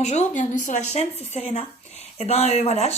Bonjour, bienvenue sur la chaîne, c'est Serena. Voilà,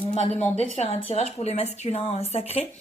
on m'a demandé de faire un tirage pour les masculins sacrés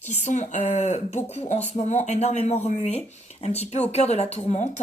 qui sont beaucoup en ce moment énormément remués, un petit peu au cœur de la tourmente.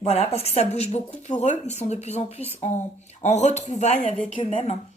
Voilà, parce que ça bouge beaucoup pour eux, ils sont de plus en plus en retrouvailles avec eux-mêmes,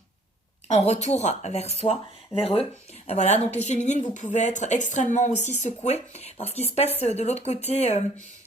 en retour vers soi, vers eux. Voilà, donc les féminines, vous pouvez être extrêmement aussi secouées parce qu'il se passe de l'autre côté,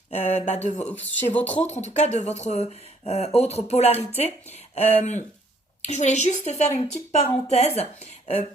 chez votre autre, en tout cas de votre autre polarité. Je voulais juste faire une petite parenthèse.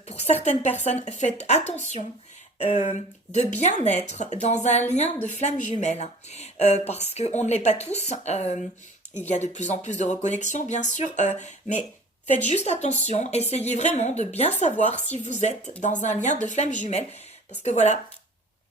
Pour certaines personnes, faites attention de bien être dans un lien de flamme jumelle, parce qu'on ne l'est pas tous. Il y a de plus en plus de reconnexion, bien sûr, mais faites juste attention, essayez vraiment de bien savoir si vous êtes dans un lien de flamme jumelle, parce que voilà,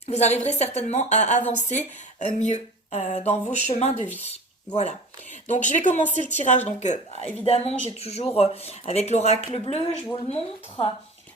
vous arriverez certainement à avancer mieux dans vos chemins de vie. Voilà. Donc je vais commencer le tirage. Donc évidemment, j'ai toujours avec l'oracle bleu, je vous le montre.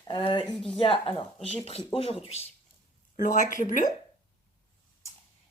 Alors j'ai pris aujourd'hui l'oracle bleu.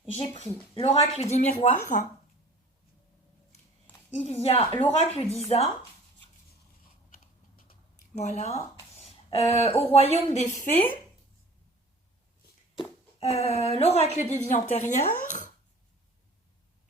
J'ai pris l'oracle des miroirs. Il y a l'oracle d'Isa. Voilà. Au royaume des fées. L'oracle des vies antérieures.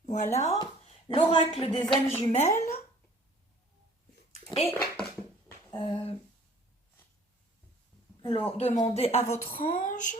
Voilà. L'oracle des âmes jumelles. Et demandez à votre ange.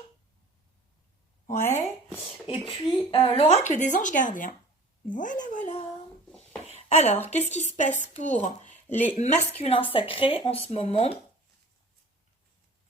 Ouais. Et puis l'oracle des anges gardiens. Voilà, voilà. Alors, qu'est-ce qui se passe pour les masculins sacrés en ce moment?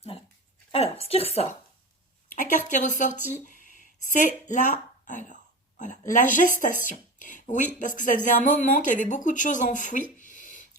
Voilà. Alors, ce qui ressort. La carte qui est ressortie, c'est la gestation. Oui, parce que ça faisait un moment qu'il y avait beaucoup de choses enfouies.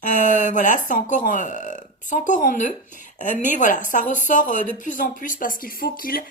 Voilà, c'est encore en eux. Mais voilà, ça ressort de plus en plus parce qu'il faut qu'ils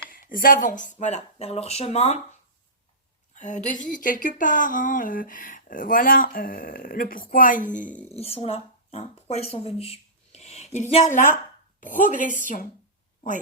avancent, voilà, vers leur chemin de vie quelque part. Voilà, le pourquoi ils sont là, hein, pourquoi ils sont venus. Il y a la progression. Oui,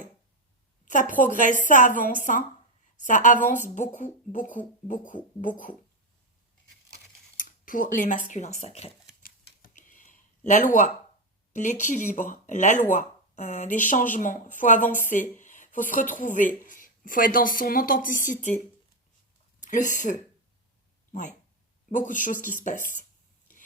ça progresse, ça avance, hein. Ça avance beaucoup, beaucoup, beaucoup, beaucoup pour les masculins sacrés. La loi, l'équilibre, la loi, les changements, faut avancer, faut se retrouver, faut être dans son authenticité, le feu. Ouais, beaucoup de choses qui se passent.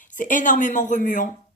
C'est énormément remuant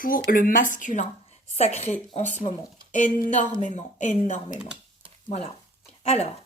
pour le masculin sacré en ce moment. Énormément, énormément. Voilà. Alors,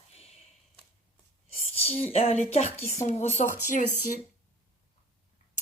les cartes qui sont ressorties aussi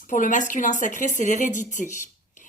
pour le masculin sacré, c'est l'hérédité.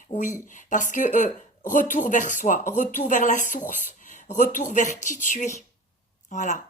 Oui, parce que retour vers soi, retour vers la source, retour vers qui tu es. Voilà.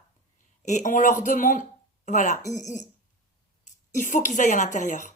Et on leur demande, voilà, il faut qu'ils aillent à l'intérieur.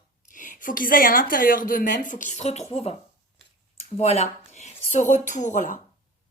Il faut qu'ils aillent à l'intérieur d'eux-mêmes, il faut qu'ils se retrouvent. Voilà. Ce retour-là.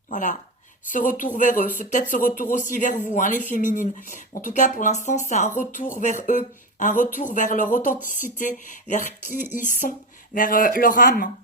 Voilà. Ce retour vers eux. C'est peut-être ce retour aussi vers vous, hein, les féminines. En tout cas, pour l'instant, c'est un retour vers eux. Un retour vers leur authenticité, vers qui ils sont, vers leur âme.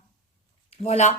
Voilà.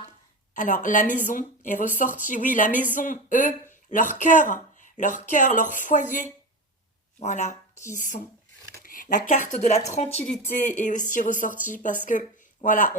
Alors, la maison est ressortie. Oui, la maison, eux, leur cœur, leur foyer. Voilà, qui ils sont. La carte de la tranquillité est aussi ressortie parce que, voilà,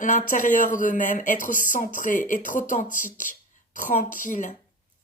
l'intérieur d'eux-mêmes, être centré, être authentique, tranquille.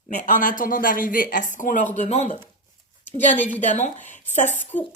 Mais en attendant d'arriver à ce qu'on leur demande, bien évidemment, ça secoue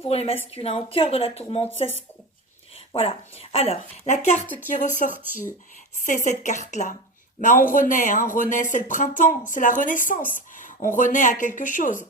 pour les masculins, au cœur de la tourmente, ça secoue. Voilà. Alors, la carte qui est ressortie, c'est cette carte-là. On renaît, hein, c'est le printemps, c'est la renaissance. On renaît à quelque chose.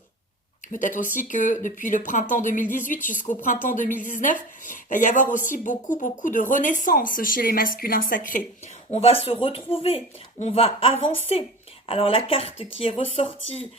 Peut-être aussi que depuis le printemps 2018 jusqu'au printemps 2019, il va y avoir aussi beaucoup, beaucoup de renaissance chez les masculins sacrés. On va se retrouver, on va avancer. Alors la carte qui est ressortie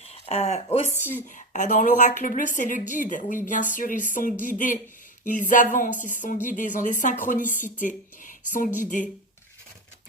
aussi dans l'oracle bleu, c'est le guide. Oui, bien sûr, ils sont guidés, ils avancent, ils sont guidés, ils ont des synchronicités, ils sont guidés.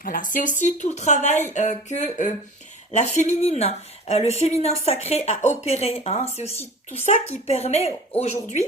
Voilà, c'est aussi tout le travail que la féminine, le féminin sacré a opéré. Hein. C'est aussi tout ça qui permet aujourd'hui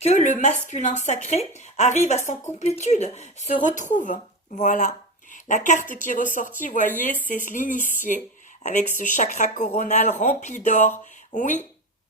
que le masculin sacré arrive à son complétude, se retrouve. Voilà. La carte qui est ressortie, vous voyez, c'est l'initié avec ce chakra coronal rempli d'or. Oui,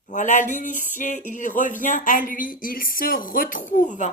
Voilà, l'initié, il revient à lui, il se retrouve.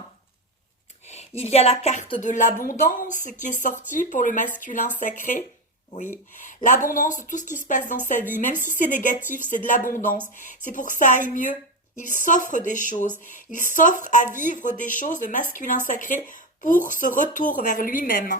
Il y a la carte de l'abondance qui est sortie pour le masculin sacré. Oui, l'abondance, tout ce qui se passe dans sa vie, même si c'est négatif, c'est de l'abondance. C'est pour que ça aille mieux. Il s'offre des choses. Il s'offre à vivre des choses, de masculin sacré, pour ce retour vers lui-même.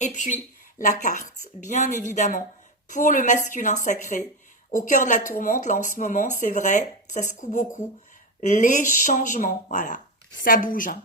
Et puis, la carte, bien évidemment, pour le masculin sacré. Au cœur de la tourmente, là en ce moment, c'est vrai, ça secoue beaucoup. Les changements, voilà, ça bouge. Hein.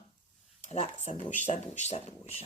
Là, ça bouge, ça bouge, ça bouge.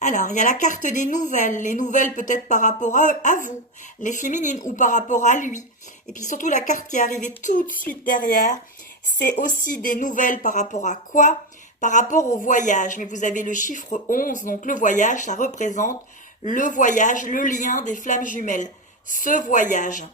Alors, il y a la carte des nouvelles. Les nouvelles peut-être par rapport à vous, les féminines, ou par rapport à lui. Et puis surtout, la carte qui est arrivée tout de suite derrière, c'est aussi des nouvelles par rapport à quoi? Par rapport au voyage. Mais vous avez le chiffre 11, donc le voyage, ça représente le voyage, le lien des flammes jumelles. Ce voyage,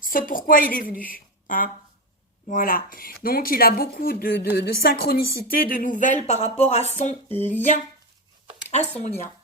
ce pourquoi il est venu. Hein? Voilà. Donc, il a beaucoup de synchronicité, de nouvelles par rapport à son lien. À son lien.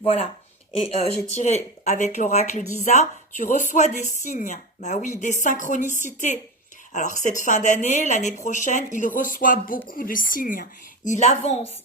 Voilà. Et j'ai tiré avec l'oracle d'Isa, tu reçois des signes. Bah oui, des synchronicités. Alors, cette fin d'année, l'année prochaine, il reçoit beaucoup de signes. Il avance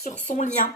sur son lien.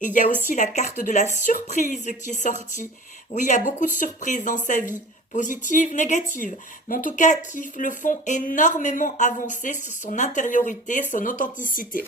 Et il y a aussi la carte de la surprise qui est sortie. Oui, il y a beaucoup de surprises dans sa vie. Positives, négatives, mais en tout cas qui le font énormément avancer sur son intériorité, son authenticité.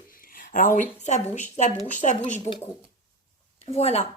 Alors oui, ça bouge, ça bouge, ça bouge beaucoup. Voilà.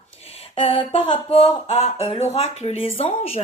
Par rapport à l'oracle Les Anges,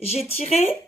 j'ai tiré,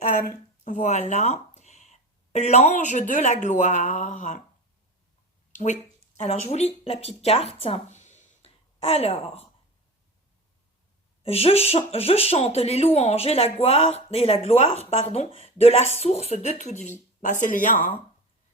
voilà, l'ange de la gloire. Oui, alors je vous lis la petite carte. Alors, je chante les louanges et la gloire, pardon, de la source de toute vie. Bah, c'est le lien, hein.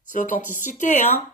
C'est l'authenticité, hein.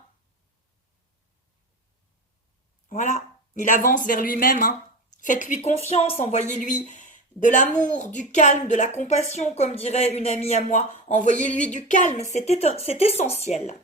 Voilà. Il avance vers lui-même, hein. Faites-lui confiance, envoyez-lui de l'amour, du calme, de la compassion, comme dirait une amie à moi. Envoyez-lui du calme, c'est essentiel.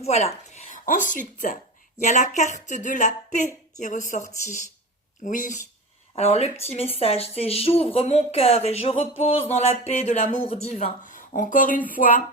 Voilà. Ensuite, il y a la carte de la paix qui est ressortie. Oui. Alors le petit message, c'est j'ouvre mon cœur et je repose dans la paix de l'amour divin. Encore une fois,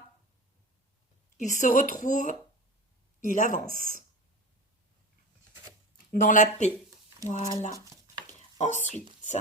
il se retrouve, il avance dans la paix. Voilà. Ensuite,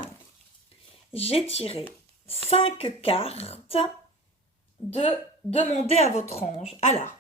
j'ai tiré 5 cartes de demander à votre ange. Alors,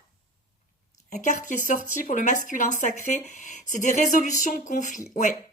la carte qui est sortie pour le masculin sacré, c'est des résolutions de conflits. Ouais.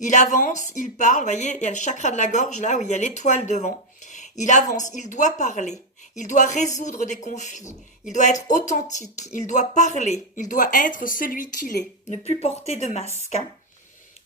Il avance, il parle, vous voyez, il y a le chakra de la gorge là où il y a l'étoile devant. Il avance, il doit parler, il doit résoudre des conflits, il doit être authentique, il doit parler, il doit être celui qu'il est, ne plus porter de masque, hein.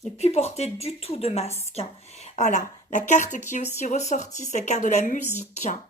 Ne plus porter du tout de masque. Hein. Voilà, la carte qui est aussi ressortie, c'est la carte de la musique, hein.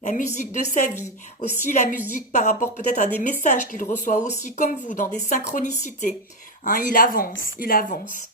La musique de sa vie, aussi la musique par rapport peut-être à des messages qu'il reçoit aussi comme vous, dans des synchronicités. Hein, il avance, il avance.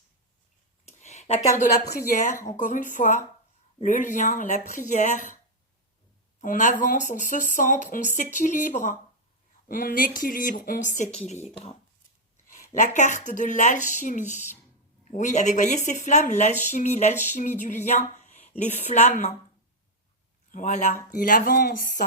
La carte de la prière, encore une fois, le lien, la prière. On avance, on se centre, on s'équilibre. On équilibre, on s'équilibre. La carte de l'alchimie. Oui, avec, voyez ces flammes, l'alchimie du lien, les flammes. Voilà, il avance.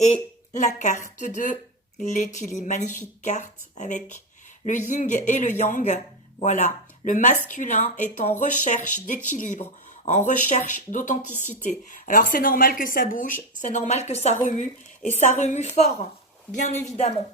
Et la carte de l'équilibre, magnifique carte avec le yin et le yang. Voilà, le masculin est en recherche d'équilibre, en recherche d'authenticité. Alors c'est normal que ça bouge, c'est normal que ça remue, et ça remue fort, bien évidemment.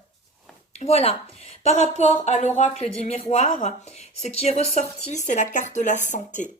Voilà, par rapport à l'oracle des miroirs, ce qui est ressorti, c'est la carte de la santé.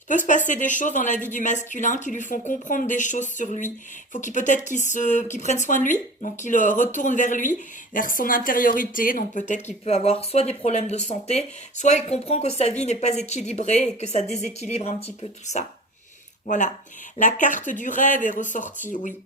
Il peut se passer des choses dans la vie du masculin qui lui font comprendre des choses sur lui. Il faut qu'il prenne soin de lui, donc qu'il retourne vers lui, vers son intériorité. Donc peut-être qu'il peut avoir soit des problèmes de santé, soit il comprend que sa vie n'est pas équilibrée et que ça déséquilibre un petit peu tout ça. Voilà. La carte du rêve est ressortie, oui.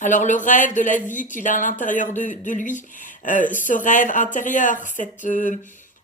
Alors le rêve de la vie qu'il a à l'intérieur de lui, ce rêve intérieur,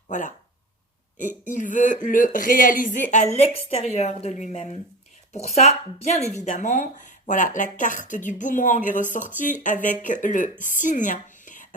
voilà. Et il veut le réaliser à l'extérieur de lui-même. Pour ça, bien évidemment, voilà, la carte du boomerang est ressortie avec le signe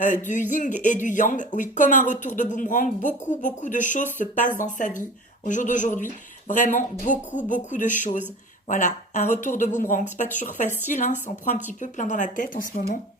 du yin et du yang. Oui, comme un retour de boomerang, beaucoup de choses se passent dans sa vie au jour d'aujourd'hui. Vraiment, beaucoup de choses. Voilà, un retour de boomerang. C'est pas toujours facile, hein, ça en prend un petit peu plein dans la tête en ce moment.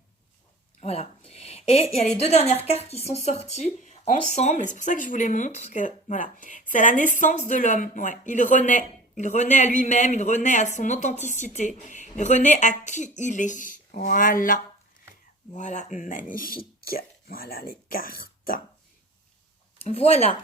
Voilà. Et il y a les deux dernières cartes qui sont sorties ensemble. Et c'est pour ça que je vous les montre. Parce que, voilà. C'est la naissance de l'homme. Ouais. Il renaît. Il renaît à lui-même. Il renaît à son authenticité. Il renaît à qui il est. Voilà. Voilà. Magnifique. Voilà les cartes. Voilà.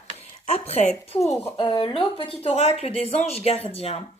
Après, pour le petit oracle des anges gardiens.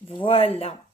Voilà.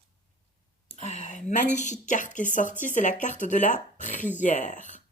Magnifique carte qui est sortie. C'est la carte de la prière.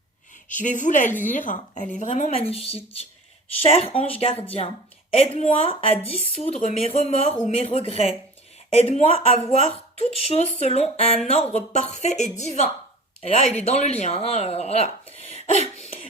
Je vais vous la lire, elle est vraiment magnifique. Cher ange gardien, aide-moi à dissoudre mes remords ou mes regrets. Aide-moi à voir toutes choses selon un ordre parfait et divin. Et là, il est dans le lien, hein, voilà.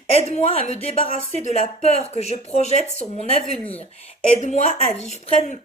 Aide-moi à me débarrasser de la peur que je projette sur mon avenir. Aide-moi à vivre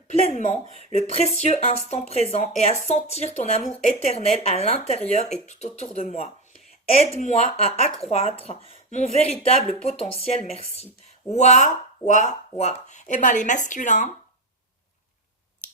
pleinement le précieux instant présent et à sentir ton amour éternel à l'intérieur et tout autour de moi. Aide-moi à accroître mon véritable potentiel, merci. Ouah, ouah, ouah. Eh ben, les masculins,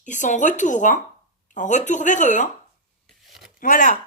ils sont en retour, hein. En retour vers eux, hein. Voilà.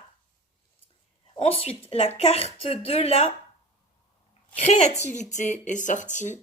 Ensuite, la carte de la créativité est sortie.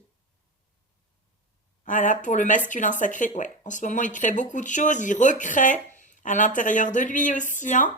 Voilà, pour le masculin sacré. Ouais, en ce moment, il crée beaucoup de choses. Il recrée à l'intérieur de lui aussi, hein.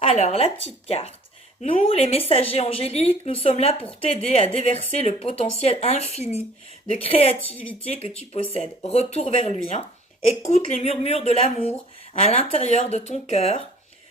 Alors, la petite carte. Nous, les messagers angéliques, nous sommes là pour t'aider à déverser le potentiel infini de créativité que tu possèdes. Retour vers lui, hein. Écoute les murmures de l'amour à l'intérieur de ton cœur,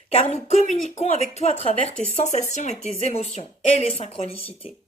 car nous communiquons avec toi à travers tes sensations et tes émotions et les synchronicités.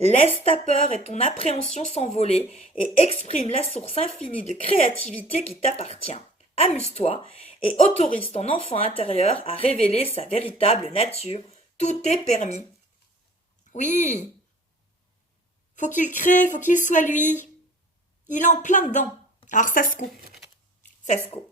Laisse ta peur et ton appréhension s'envoler et exprime la source infinie de créativité qui t'appartient. Amuse-toi et autorise ton enfant intérieur à révéler sa véritable nature. Tout est permis. Oui, faut qu'il crée, faut qu'il soit lui. Il est en plein dedans. Alors ça se coupe. Ça se coupe.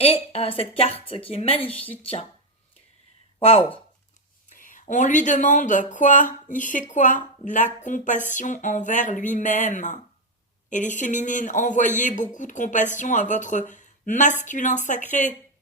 Et cette carte qui est magnifique. Waouh. On lui demande quoi? Il fait quoi? De la compassion envers lui-même. Et les féminines, envoyez beaucoup de compassion à votre masculin sacré.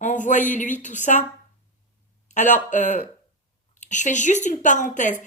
Envoyez-lui tout ça. Alors, je fais juste une parenthèse.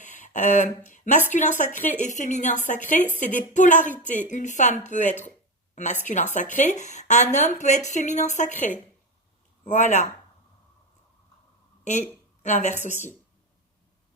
Masculin sacré et féminin sacré, c'est des polarités. Une femme peut être masculin sacré, un homme peut être féminin sacré. Voilà. Et l'inverse aussi.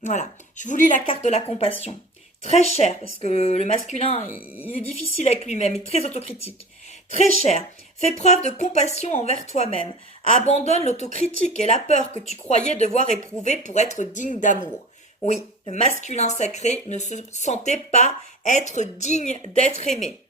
Voilà. Je vous lis la carte de la compassion. Très cher, parce que le masculin, il est difficile avec lui-même, il est très autocritique. Très cher, fais preuve de compassion envers toi-même. Abandonne l'autocritique et la peur que tu croyais devoir éprouver pour être digne d'amour. Oui, le masculin sacré ne se sentait pas être digne d'être aimé.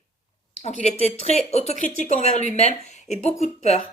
Donc il était très autocritique envers lui-même et beaucoup de peur.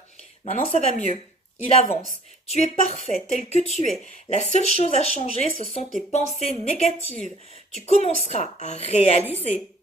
Maintenant ça va mieux. Il avance. Tu es parfait tel que tu es. La seule chose à changer, ce sont tes pensées négatives. Tu commenceras à réaliser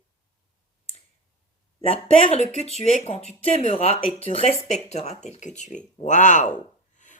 la perle que tu es quand tu t'aimeras et te respecteras tel que tu es. Waouh!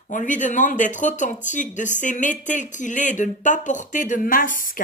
On lui demande d'être authentique, de s'aimer tel qu'il est, de ne pas porter de masque,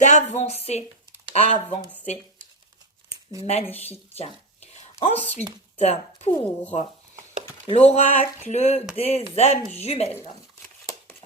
d'avancer, avancer. Magnifique. Ensuite, pour l'oracle des âmes jumelles.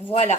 Voilà.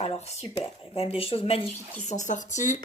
Alors, super. Il y a quand même des choses magnifiques qui sont sorties.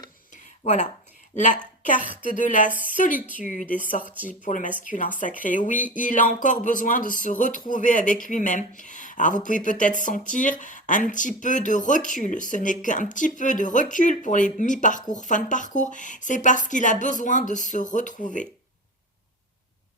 Voilà. La carte de la solitude est sortie pour le masculin sacré. Oui, il a encore besoin de se retrouver avec lui-même. Alors, vous pouvez peut-être sentir un petit peu de recul. Ce n'est qu'un petit peu de recul pour les mi-parcours, fin de parcours. C'est parce qu'il a besoin de se retrouver.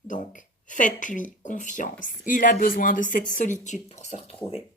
Donc, faites-lui confiance. Il a besoin de cette solitude pour se retrouver.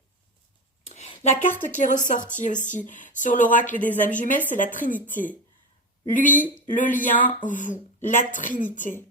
La carte qui est ressortie aussi sur l'oracle des âmes jumelles, c'est la Trinité. Lui, le lien, vous, la Trinité.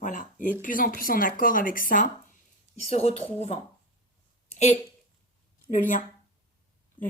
Voilà, il est de plus en plus en accord avec ça. Il se retrouve. Et le lien. Le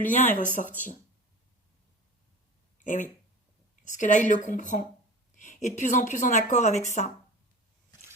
lien est ressorti. Et oui, parce que là, il le comprend. Et de plus en plus en accord avec ça.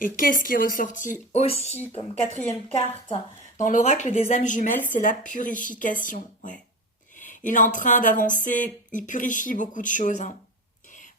Et qu'est-ce qui est ressorti aussi comme quatrième carte dans l'oracle des âmes jumelles, c'est la purification. Ouais. Il est en train d'avancer, il purifie beaucoup de choses. Hein.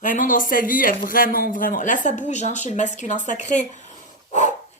Vraiment dans sa vie, vraiment. Là, ça bouge chez le masculin sacré.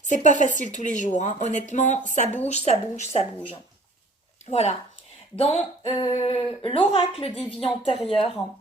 C'est pas facile tous les jours, hein. Honnêtement, ça bouge, ça bouge, ça bouge. Voilà. Dans l'oracle des vies antérieures,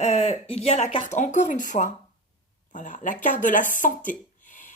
il y a la carte, encore une fois, voilà, la carte de la santé.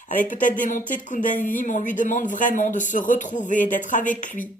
Avec peut-être des montées de Kundalini, mais on lui demande vraiment de se retrouver, d'être avec lui.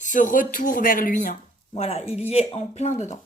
Ce retour vers lui, hein. Voilà, il y est en plein dedans.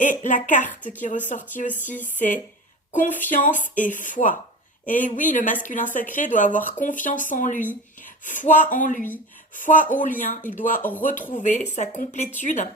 Et la carte qui est ressortie aussi, c'est confiance et foi. Et oui, le masculin sacré doit avoir confiance en lui, foi en lui, foi au lien. Il doit retrouver sa complétude.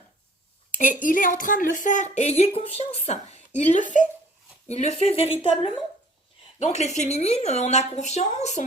Et il est en train de le faire. Ayez confiance. Il le fait. Il le fait véritablement. Donc les féminines, on a confiance,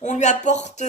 on lui apporte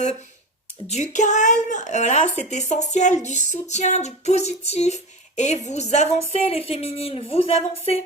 du calme, voilà, c'est essentiel, du soutien, du positif. Et vous avancez les féminines, vous avancez.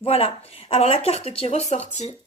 Voilà. Alors la carte qui est ressortie,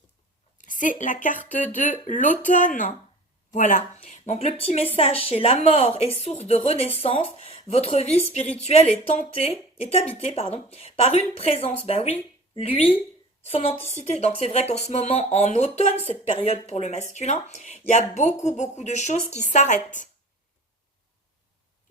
c'est la carte de l'automne. Voilà. Donc le petit message, c'est la mort est source de renaissance. Votre vie spirituelle est habitée, par une présence. Bah oui, lui, son anticité. Donc c'est vrai qu'en ce moment, en automne, cette période pour le masculin, il y a beaucoup, beaucoup de choses qui s'arrêtent.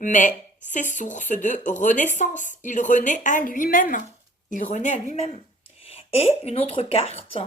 Mais c'est source de renaissance. Il renaît à lui-même. Il renaît à lui-même. Et une autre carte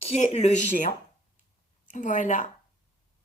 qui est le géant. Voilà.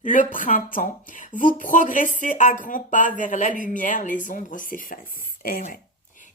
Le printemps. Vous progressez à grands pas vers la lumière, les ombres s'effacent. Eh ouais.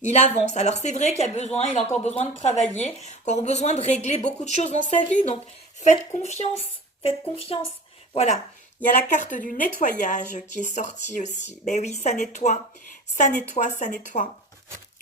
Il avance. Alors c'est vrai qu'il a encore besoin de travailler, encore besoin de régler beaucoup de choses dans sa vie. Donc faites confiance. Faites confiance. Voilà. Il y a la carte du nettoyage qui est sortie aussi. Ben oui, ça nettoie. Ça nettoie, ça nettoie.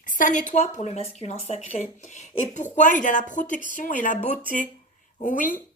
Ça nettoie pour le masculin sacré. Et pourquoi? Il a la protection et la beauté. Oui,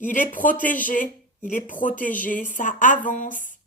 il est protégé. Il est protégé, ça avance.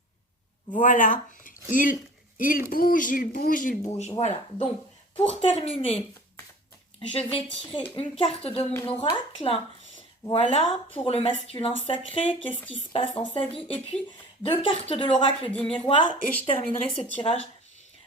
Voilà. Il bouge, il bouge, il bouge. Voilà. Donc, pour terminer, je vais tirer une carte de mon oracle. Voilà, pour le masculin sacré, qu'est-ce qui se passe dans sa vie? Et puis, 2 cartes de l'oracle des miroirs. Et je terminerai ce tirage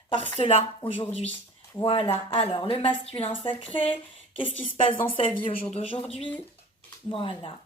par cela aujourd'hui. Voilà. Alors, le masculin sacré, qu'est-ce qui se passe dans sa vie au jour d'aujourd'hui? Voilà.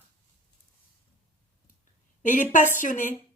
Mais il est passionné.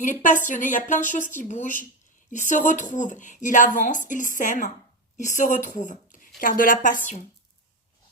Il est passionné. Il y a plein de choses qui bougent. Il se retrouve. Il avance. Il s'aime. Il se retrouve. Car de la passion.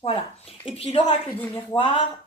Voilà. Et puis l'oracle des miroirs.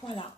Voilà.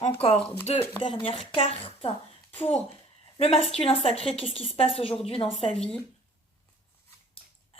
Encore 2 dernières cartes pour le masculin sacré. Qu'est-ce qui se passe aujourd'hui dans sa vie?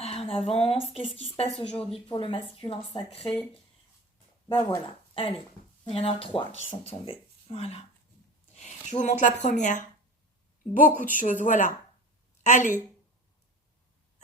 On avance. Qu'est-ce qui se passe aujourd'hui pour le masculin sacré? Ben voilà. Allez. Il y en a 3 qui sont tombés. Voilà. Je vous montre la première. Beaucoup de choses, voilà. Allez.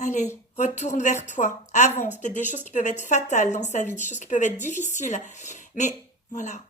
Allez, retourne vers toi. Avance. Peut-être des choses qui peuvent être fatales dans sa vie, des choses qui peuvent être difficiles. Mais voilà.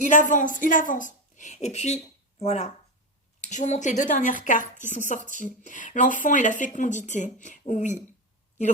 Il avance, il avance. Et puis, voilà. Je vous montre les 2 dernières cartes qui sont sorties. L'enfant et la fécondité. Oui. Il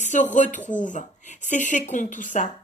se retrouve. C'est fécond tout ça.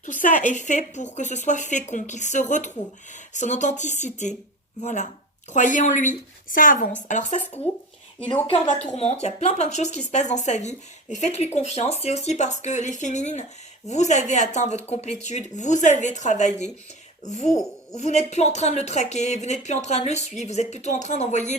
Tout ça est fait pour que ce soit fécond, qu'il se retrouve. Son authenticité. Voilà. Croyez en lui. Ça avance. Alors ça se coupe. Il est au cœur de la tourmente. Il y a plein de choses qui se passent dans sa vie. Mais faites-lui confiance. C'est aussi parce que les féminines, vous avez atteint votre complétude. Vous avez travaillé. Vous n'êtes plus en train de le traquer. Vous n'êtes plus en train de le suivre. Vous êtes plutôt en train d'envoyer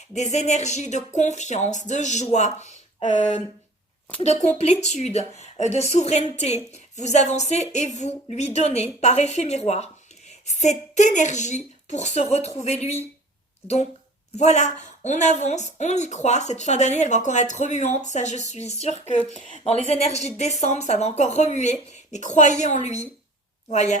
des énergies de confiance, de joie, de complétude, de souveraineté. Vous avancez et vous lui donnez, par effet miroir, cette énergie pour se retrouver lui. Donc, voilà, on avance, on y croit. Cette fin d'année, elle va encore être remuante. Ça, je suis sûre que dans les énergies de décembre, ça va encore remuer. Mais croyez en lui. Voyez,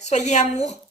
soyez amour.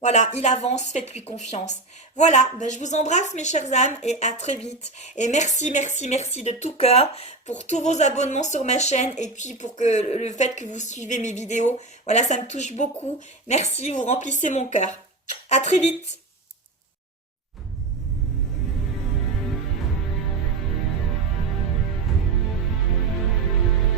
Voilà, il avance, faites-lui confiance. Voilà, je vous embrasse mes chères âmes et à très vite. Et merci de tout cœur pour tous vos abonnements sur ma chaîne et puis pour que le fait que vous suivez mes vidéos. Voilà, ça me touche beaucoup. Merci, vous remplissez mon cœur. À très vite.